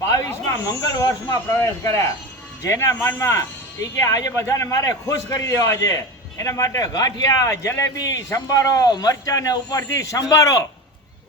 22માં મંગલ વર્ષમાં પ્રવેશ કર્યા. જેના માનમાં એ કે આજે બધાને મારે ખુશ કરી દેવા છે. એના માટે ગાંઠિયા, જલેબી, સંભારો, મરચાં ને ઉપરથી સંભારો.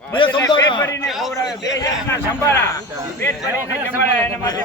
પેટ ભરીને ખવડાવે. 2 જાતના સંભારા પેટ ભરીને જમાડે. એના માટે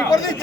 ઉપરથી